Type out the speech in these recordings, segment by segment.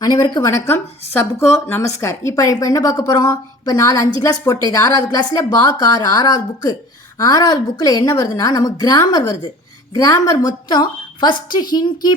அனைவருக்கும் வணக்கம். சப்கோ நமஸ்கார். இப்போ என்ன பார்க்க போகிறோம்? இப்போ 4-5 கிளாஸ் போட்டேன். இது 6வது கிளாஸில் பாக் 6வது புக்கு. 6வது புக்கில் என்ன வருதுன்னா, நமக்கு கிராமர் வருது. கிராமர் மொத்தம் ஃபஸ்ட்டு ஹிந்தி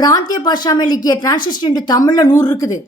பிராந்திய பாஷா में लिखिए டிரான்ஸ்லேஷன் இன்டு தமிழில் 100 இருக்குது.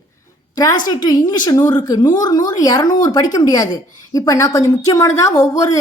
டிரான்ஸ்லேட் டு இங்கிலீஷ் 100 இருக்குது. 100 படிக்க முடியாது. இப்போ நான் கொஞ்சம் முக்கியமானதாக ஒவ்வொரு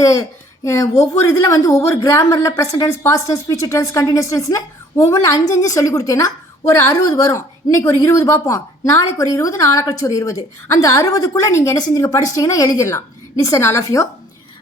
இதில் ஒவ்வொரு கிராமரில் present tense, past tense, future tense, continuous டென்ஸில் ஒவ்வொன்று 5 சொல்லி கொடுத்தேன்னா ஒரு 60 வரும். இன்றைக்கி ஒரு 20 பார்ப்போம், நாளைக்கு ஒரு 20, நாளை கழிச்சு ஒரு 20. அந்த 60க்குள்ளே நீங்கள் என்ன செஞ்சீங்க படிச்சிட்டிங்கன்னா எழுதிடலாம். Listen all of you.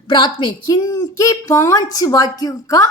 प्रांत में किनके 5 वाक्यों का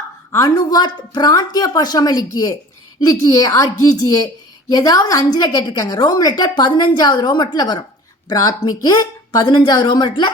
अनुवाद प्रांतीय भाषा में लिखिए और कीजिए. ஏதாவது 5ல் கேட்டிருக்காங்க. ரோம் லெட்டர் 15வது ரோமட்டில் வரும். பிராத்மிக்கு 15வது ரோமட்டில்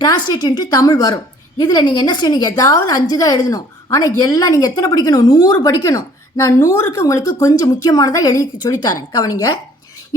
டிரான்ஸ்லேட் இன்டு தமிழ் வரும். இதில் நீங்கள் என்ன செய்யணும்? ஏதாவது 5 தான் எழுதணும். ஆனால் எல்லாம் நீங்கள் எத்தனை படிக்கணும்? 100 படிக்கணும். நான் 100க்கு உங்களுக்கு கொஞ்சம் முக்கியமானதாக எழுதி சொல்லித்தரேன், கவனிங்க.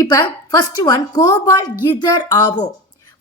இப்போ ஃபஸ்ட்டு ஒன், கோபால் கிதர் ஆவோ.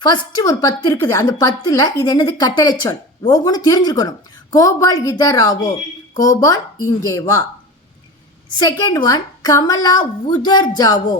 ஃபஸ்ட்டு ஒரு 10 இருக்குது. அந்த 10ல் இது என்னது? கட்டளை சொல். ஒவ்வொன்றும் தெரிஞ்சுக்கணும். கோபால் கிதர் ஆவோ, கோபால் இங்கே வா. செகண்ட் ஒன், கமலா உதர் ஜாவோ,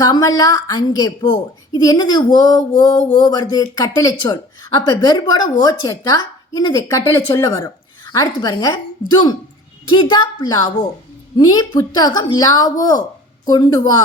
கமலா அங்கே போ. இது என்னது? ஓ வருது, கட்டளை சொல். அப்போ வெர்போட ஓ சேர்த்தா என்னது? கட்டளை சொல்ல வரும். அடுத்து பாருங்க, தும் கிதாப் லாவோ, நீ புத்தகம் லாவோ கொண்டு வா.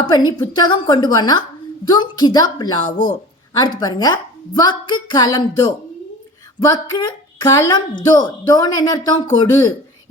அப்போ நீ புத்தகம் கொண்டு வானா தும் கிதாப் லாவோ. அடுத்து பாருங்க, வக்கு கலம் தோ, வக்கு கலம் தோ. தோன்னு என்ன அர்த்தம்? கொடு.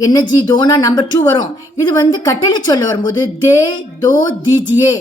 என்ன ஜி தோனா நம்பர் 2 வரும். இது கட்டளை சொல்ல வரும்போது தே தோ தீஜியே.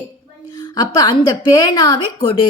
அப்போ அந்த பேனாவே கொடு.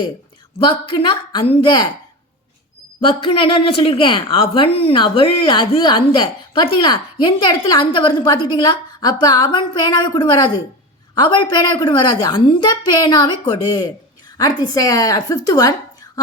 வக்குனா அந்த, வக்குன்னு என்ன சொல்லியிருக்கேன்? அவன், அவள், அது, அந்த. பார்த்தீங்களா எந்த இடத்துல அந்த வருது பார்த்துக்கிட்டீங்களா? அப்போ அவன் பேனாவே கொடு வராது, அவள் பேனாவே கொடு வராது, அந்த பேனாவே கொடு. அடுத்து 5th ஒன்,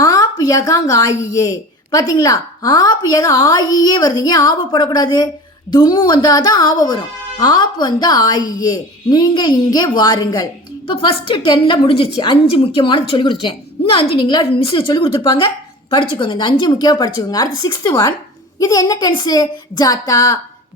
ஆப் யகாங் ஆயியே. பார்த்தீங்களா? ஆப் யக ஆயியே வருது. ஏன் ஆவ போடக்கூடாது? தும்மு வந்தால் தான் ஆவ வரும். ஆப் வந்தால் ஆயியே, நீங்கள் இங்கே வாருங்கள். இப்போ ஃபஸ்ட்டு 10ல் முடிஞ்சிச்சு. 5 முக்கியமானது சொல்லி கொடுத்துட்டேன். இன்னும் 5 நீங்களா மிஸ் சொல்லி கொடுத்துருப்பாங்க, படிச்சுக்கோங்க. இந்த 5 முக்கியமாக படிச்சுக்கோங்க. அடுத்து 6th ஒன், இது என்ன டென்ஸு? ஜாத்தா,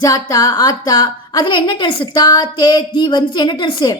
ஜாத்தா, ஆத்தா. அதில் என்ன டென்ஸு? தா, தே, தி வந்துச்சு. என்ன டென்ஸு?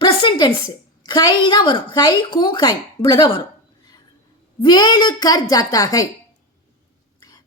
Present tens. கை தான் வரும். கை, கூ, கை இவ்வளோதான் வரும். வேலு கர் ஜாத்தாகை,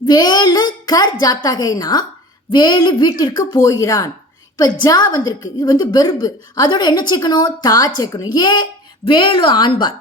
வேலு கர் ஜாத்தாகைனா வேலு வீட்டிற்கு போகிறான். இப்போ ஜா வந்திருக்கு. இது வெர்பு. அதோட என்ன சேர்க்கணும்? தா சேர்க்கணும். ஏன்? வேலு ஆண்பால்.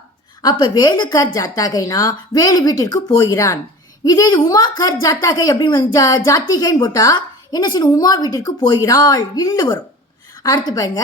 அப்போ வேலு கர் ஜாத்தாகைனா வேலு வீட்டிற்கு போகிறான். இதே இது உமா கர் ஜாத்தாகை அப்படின்னு ஜாத்திகைன்னு போட்டால் என்ன செய்யணும்? உமா வீட்டிற்கு போகிறாள், இல்லு வரும். அடுத்து பாருங்க,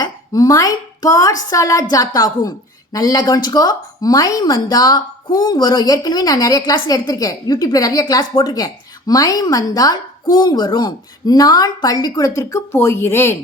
மை பாட்சாலா ஜாத்தாகும். நல்லா கவனிச்சுக்கோ. மை மந்தா கூங் வரும். ஏற்கனவே நான் நிறைய கிளாஸில் எடுத்திருக்கேன், யூடியூப்பில் நிறைய கிளாஸ் போட்டிருக்கேன். மை மந்தால் கூங் வரும். நான் பள்ளிக்கூடத்திற்கு போகிறேன்.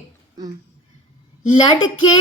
லடுக்கே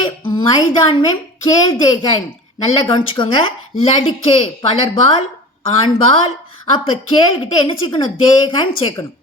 மைதான் மேம் கேல் தேகன். நல்லா கவனிச்சுக்கோங்க. லடுக்கே பலர்பால், ஆண்பால். அப்போ கேள்கிட்ட என்ன சேர்க்கணும்? தேகன் சேர்க்கணும்.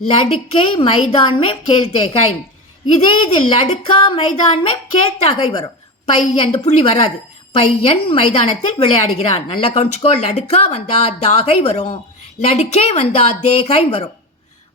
லடுக்கே மைதான் மேம் கேல் தேகன். இதே இது லடுக்கா மைதான் மேம் கேத்தாகை வரும். பையன், அந்த புள்ளி வராது. பையன் மைதானத்தில் விளையாடுகிறான். நல்லா கவனிச்சுக்கோ. லடுக்கா வந்தா தாகை வரும், லடுக்கே வந்தா தேகை வரும்.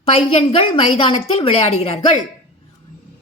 பையன்கள் மைதானத்தில் விளையாடுகிறார்கள்.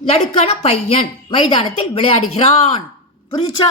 லடுக்கான பையன் மைதானத்தில் விளையாடுகிறான். புரிஞ்சுச்சா?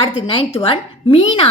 அடுத்து 9th ஒன், மீனா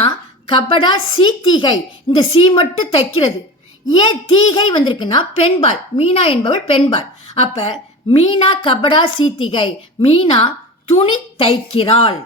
கபடா சி தீகை. இந்த சி மட்டும் தைக்கிறது. ஏன் தீகை வந்திருக்குன்னா பெண்பால். மீனா என்பவள் பெண்பால். அப்போ மீனா கபடா சி தீகை, மீனா துணி தைக்கிறாள்.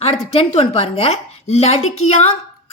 அடுத்து 10th ஒன் பாருங்க, லடுக்கியா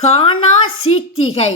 கானா சீக்திகை.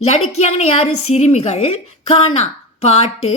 லடுக்கியாங்கன்னு யாரு? சிறுமிகள். கானா பாட்டு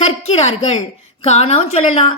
கற்கிறார்கள். கானாவும் சொல்லலாம்.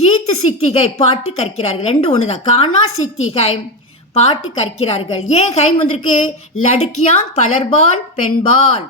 கீத்து சிக்திகை பாட்டு கற்கிறார்கள். 2 ஒன்று தான். கானா சிக்திகை பாட்டு கற்கிறார்கள். ஏன் கைம் வந்திருக்கு? லடுக்கியாங் பலர்பால் பெண்பால்.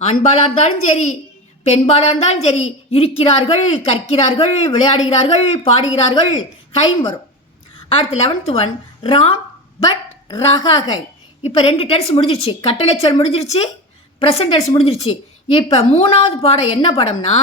ஆண்பாலாக இருந்தாலும் சரி, பெண்பாலாக இருந்தாலும் சரி, இருக்கிறார்கள், கற்கிறார்கள், விளையாடுகிறார்கள், பாடுகிறார்கள், கைம் வரும். அடுத்து 11th ஒன், ராம் பட் ரகாகை. இப்போ 2 டென்ஸ் முடிஞ்சிருச்சு. கட்டளை சொல் முடிஞ்சிருச்சு, ப்ரெசன்ட் டென்ஸ் முடிஞ்சிருச்சு. இப்போ 3வது பாடம் என்ன பாடம்னா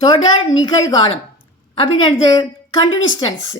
தொடர் நிகழ்காலம். அப்படின்னு என்னது? Continuous tense.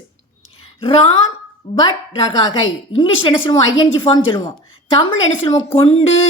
ராம் பட் ரகாகை. இங்கிலீஷில் என்ன சொல்லுவோம்? ஐஎன்ஜி ஃபார்ம் சொல்லுவோம். தமிழ் என்ன சொல்லுவோம்? கொண்டு,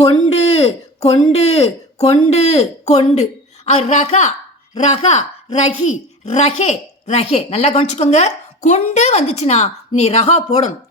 கொண்டு, கொண்டு, கொண்டு, கொண்டு. ரகா, ரகா, ரகி, ரகே, ரகே. நல்லா கவனிச்சுக்கோங்க. கொண்டு வந்துச்சுன்னா நீ ரகா போடணும்.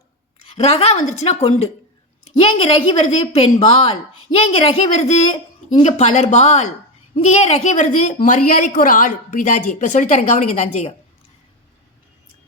ரகா வந்துருச்சுன்னா கொண்டு. ஏன் இங்கே ரகி வருது? பெண்பால். ஏன் இங்கே ரகை வருது? இங்கே பலர்பால். இங்கே ஏன் ரகை வருது? மரியாதைக்கு ஒரு ஆள் பிதாஜி. இப்போ சொல்லித்தரேன், கவனிங்க தஞ்சையம்.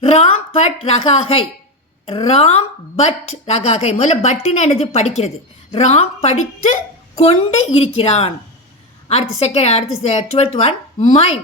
ராம் பட் ரகாகை. ராம் பட் ரகாகை. முதல்ல பட்டுன்னு என்னது? படிக்கிறது. ராம் படித்து கொண்டு இருக்கிறான். அடுத்து 12th ஒன் மைம்.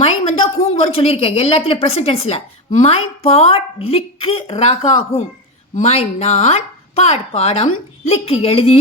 மைம் வந்தால் கூங் வரும் சொல்லியிருக்கேன் எல்லாத்துலேயும் ப்ரெசன்ட் டென்ஸில். மைம் பாட் லிக்கு ரகாகும். மைம் நான், பாட் பாடம், லிக்கு எழுதி,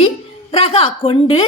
ரகா கொண்டு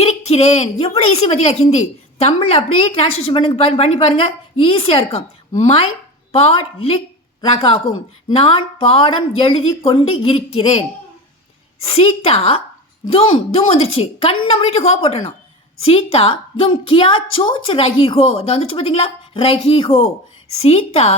இருக்கிறேன். எவ்வளோ ஈஸி பார்த்தீங்களா ஹிந்தி. தமிழில் அப்படியே டிரான்ஸ்லேஷன் பண்ணி பாருங்க, ஈஸியாக இருக்கும். மைம் பாட் லிக் ரகாகும். நான் பாடம் எழுதி கொண்டு இருக்கிறேன். சீதா தும். தும் வந்துருச்சு, கண்ணை முடிட்டு கோ போட்டணும். சீதா தும் கியா சோச் ரஹிஹோ. அதை வந்துச்சு பார்த்தீங்களா, ரஹிஹோ. சீதா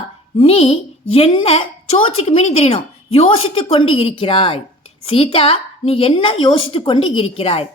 நீ என்ன, சோச்சுக்கு மீனிங் தெரியணும், யோசித்து கொண்டு இருக்கிறாய். சீதா நீ என்ன யோசித்து கொண்டு இருக்கிறாய்.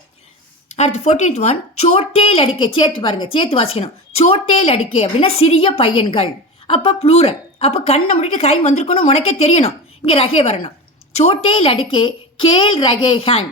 அடுத்து 14th ஒன் சோட்டே லடிக்கை. சேர்த்து பாருங்க, சேர்த்து வாசிக்கணும். சோட்டே லடிக்கை அப்படின்னா சிறிய பையன்கள். அப்போ ப்ளூரல். அப்போ கண்ணை முடிட்டு கை வந்திருக்கணும், உனக்கே தெரியணும். இங்கே ரகே வரணும். சோட்டே லடிக்கே கேல் ரகே ஹேன்.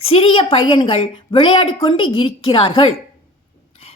சிறிய பையன்கள் விளையாடி கொண்டு இருக்கிறார்கள்.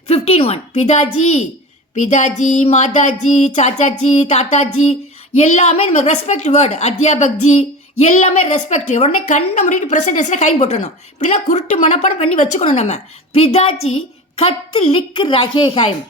15 ஒன் பிதாஜி. பிதாஜி, மாதாஜி, சாச்சாஜி, தாத்தாஜி எல்லாமே நம்ம ரெஸ்பெக்ட் வேர்டு. அத்தியாபக்ஜி எல்லாமே ரெஸ்பெக்ட். உடனே கண்ணை முடிட்டு ப்ரெசன்டென்ஸில் கை போட்டணும். இப்படிலாம் குருட்டு மனப்பாடம் பண்ணி வச்சுக்கணும் நம்ம. பிதாஜி கத்து லிக் ரகே ஹைம்.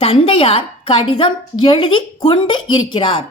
தந்தையார் கடிதம் எழுதி கொண்டு இருக்கிறார்.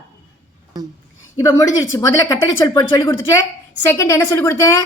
இப்போ முடிஞ்சிருச்சு. முதல்ல கட்டளை சொல்லி கொடுத்துட்டு, செகண்ட் என்ன சொல்லி கொடுத்தேன்?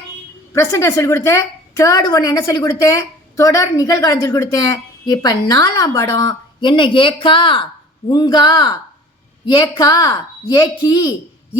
ப்ரெசன்ட் சொல்லி கொடுத்தேன். தேர்ட் ஒன் என்ன சொல்லி கொடுத்தேன்? தொடர் நிகழ்காலம் சொல்லி கொடுத்தேன். இப்போ 4ஆம் பாடம் என்ன? ஏக்கா, உங்கா, ஏக்கா, ஏக்கி,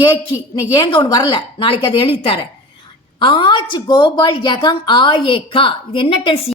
ஏக்கி. இன்னும் ஏங்க ஒன்று வரல, நாளைக்கு அதை எழுதித்தரேன். ஆஜ் கோபால் யகங் ஆ ஏக்கா. இது என்ன டென்ஸ்?